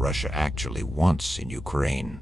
Russia actually wants in Ukraine.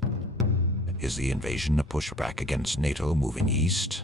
Is the invasion a pushback against NATO moving east?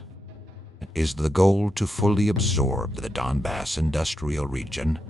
Is the goal to fully absorb the Donbas industrial region?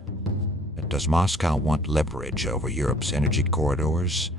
Does Moscow want leverage over Europe's energy corridors?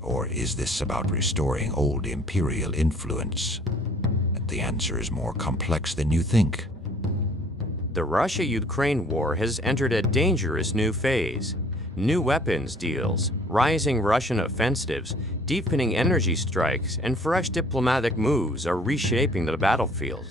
Or is this about restoring old imperial influence? The answer is more complex than you think. The Russia-Ukraine war has entered a dangerous new phase. New weapons deals, rising Russian offensives, deepening energy strikes, and fresh diplomatic moves are reshaping the battlefield.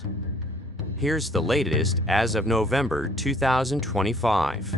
Here's the latest as of November 2025.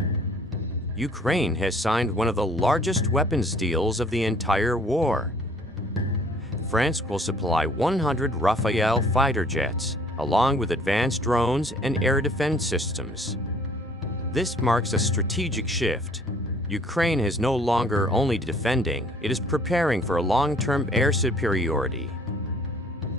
Ukraine has signed one of the largest weapons deals of the entire war. France will supply 100 Rafale fighter jets, along with advanced drones and air defense systems. This marks a strategic shift. Ukraine is no longer only defending, it is preparing for a long-term air superiority.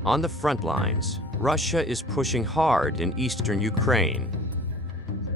On the front lines, Russia is pushing hard in eastern Ukraine.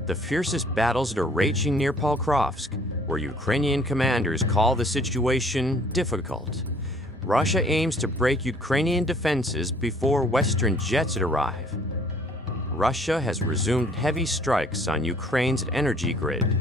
The fiercest battles are raging near Pokrovsk, where Ukrainian commanders call the situation difficult. Russia aims to break Ukrainian defenses before Western jets arrive. Russia has resumed heavy strikes on Ukraine's energy grid.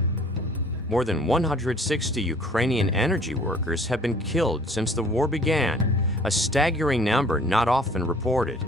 More than 160 Ukrainian energy workers have been killed since the war began, a staggering number not often reported.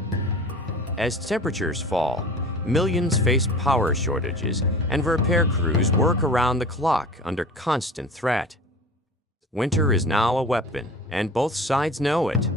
As temperatures fall, millions face power shortages, and repair crews work around the clock under constant threat. Winter is now a weapon, and both sides know it.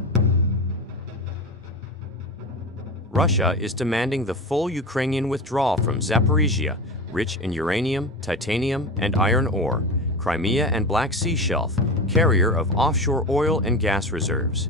Russia is demanding the full Ukrainian withdrawal from Zaporizhzhia, rich in uranium, titanium, and iron ore, Crimea and Black Sea Shelf, carrier of offshore oil and gas reserves.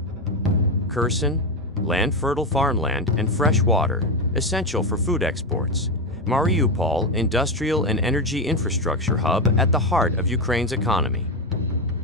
Kherson, land-fertile farmland and fresh water, essential for food exports. Mariupol, industrial and energy infrastructure hub at the heart of Ukraine's economy.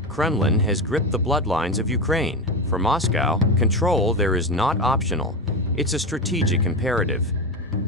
Kremlin has gripped the bloodlines of Ukraine. For Moscow, control there is not optional. It's a strategic imperative.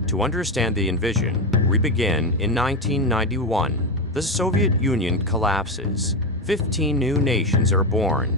To understand the invasion, we begin in 1991. The Soviet Union collapses. 15 new nations are born.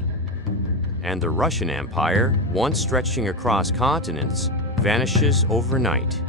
And the Russian Empire, once stretching across continents, vanishes overnight.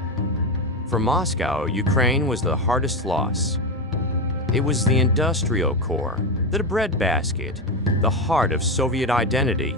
For Moscow, Ukraine was the hardest loss. It was the industrial core, the breadbasket, the heart of Soviet identity.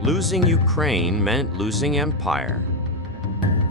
Losing Ukraine meant losing empire.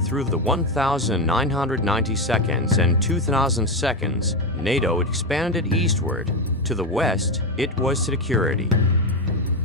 Through the 1,990 seconds and 2,000 seconds, NATO expanded eastward. To the west, it was security.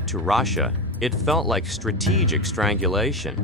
To Russia, it felt like strategic strangulation.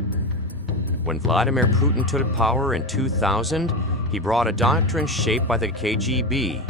When Vladimir Putin took power in 2000, he brought a doctrine shaped by the KGB.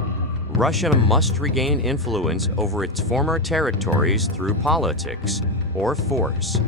Russia must regain influence over its former territories through politics or force.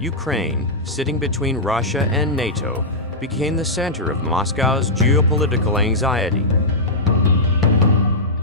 Ukraine, sitting between Russia and NATO, became the center of Moscow's geopolitical anxiety.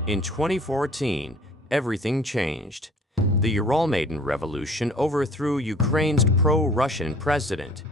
In 2014, everything changed. The Uralmaiden Revolution overthrew Ukraine's pro-Russian president.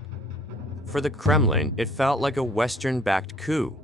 For the Kremlin, it felt like a Western-backed coup.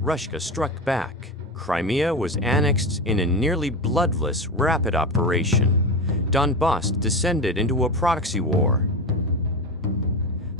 Russia struck back. Crimea was annexed in a nearly bloodless, rapid operation. Donbas descended into a proxy war.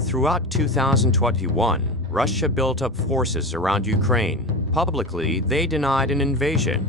Throughout 2021, Russia built up forces around Ukraine. Publicly, they denied an invasion.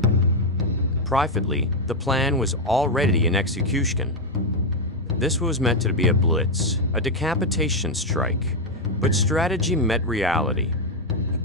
Privately, the plan was already in execution. This was meant to be a blitz, a decapitation strike, but strategy met reality.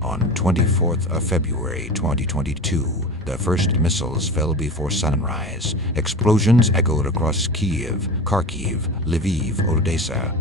On 24th of February 2022, the first missiles fell before sunrise. Explosions echoed across Kyiv, Kharkiv, Lviv, Odessa.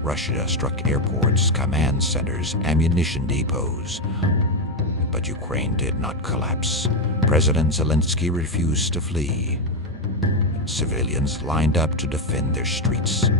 Russia struck airports, command centers, ammunition depots. But Ukraine did not collapse. President Zelensky refused to flee. Civilians lined up to defend their streets.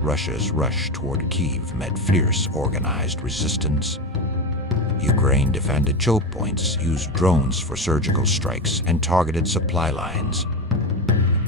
Russia's rush toward Kyiv met fierce organized resistance. Ukraine defended choke points, used drones for surgical strikes, and targeted supply lines.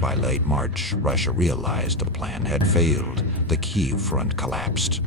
By late March, Russia realized the plan had failed. The Kyiv front collapsed.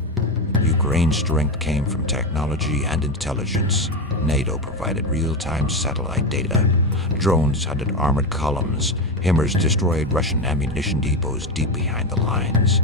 Ukraine's strength came from technology and intelligence. NATO provided real-time satellite data. Drones hunted armored columns. HIMARS destroyed Russian ammunition depots deep behind the lines.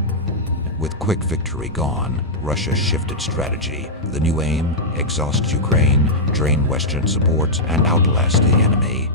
With quick victory gone, Russia shifted strategy. The new aim: exhaust Ukraine, drain Western support, and outlast the enemy.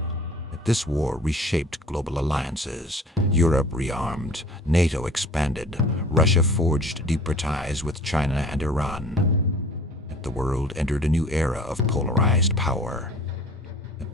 This war reshaped global alliances. Europe rearmed, NATO expanded, Russia forged deeper ties with China and Iran. The world entered a new era of polarized power.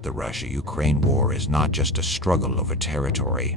The Russia-Ukraine war is not just a struggle over territory.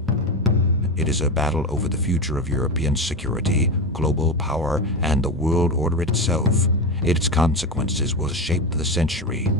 It is a battle over the future of European security, global power, and the world order itself. Its consequences will shape the century